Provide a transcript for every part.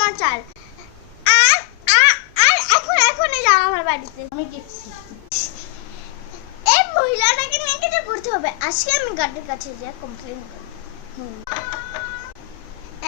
আমার চাল। আর আর এখনই যাও আমার বাড়িতে। আমি দেখছি। এই মহিলাটাকে নিয়ে কিছু করতে হবে। আজকে আমি গার্ডের কাছে যাই কমপ্লেন করব।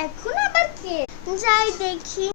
এখন আবার কে? যাই দেখি।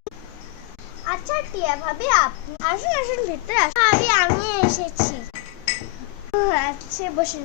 আচ্ছা টিয়া ভাবি, আপনি আসুন আসুন ভেতরে আসুন। ভাবি আমি এসেছি। আচ্ছা বসুন।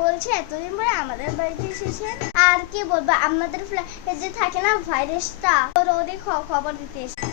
বলছে এতদিন পরে আমাদের বাড়িতে এসেছেন। আর কি বলবো, আমাদের ফ্ল্যাটে যে থাকে না ভাইরাসটা, ওরই খবর দিতে এসেছি।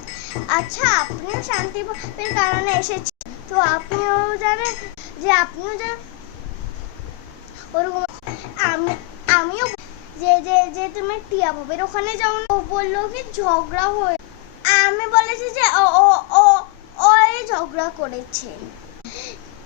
আচ্ছা আপনিও শান্তির কারণে এসেছেন, তো আপনিও জানেন যে ওরকম আমিও যে তুমি টিয়া ভাবির ওখানে যাও না, ও বললো কি ঝগড়া হয়ে। আমি বলেছি যে ওই ঝগড়া করেছে।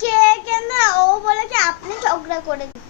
কে কেন? ও বলে কি আপনি ঝগড়া করেছেন।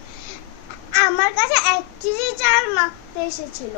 আমার কাছে 1 কেজি চাল মাখতে এসেছিল।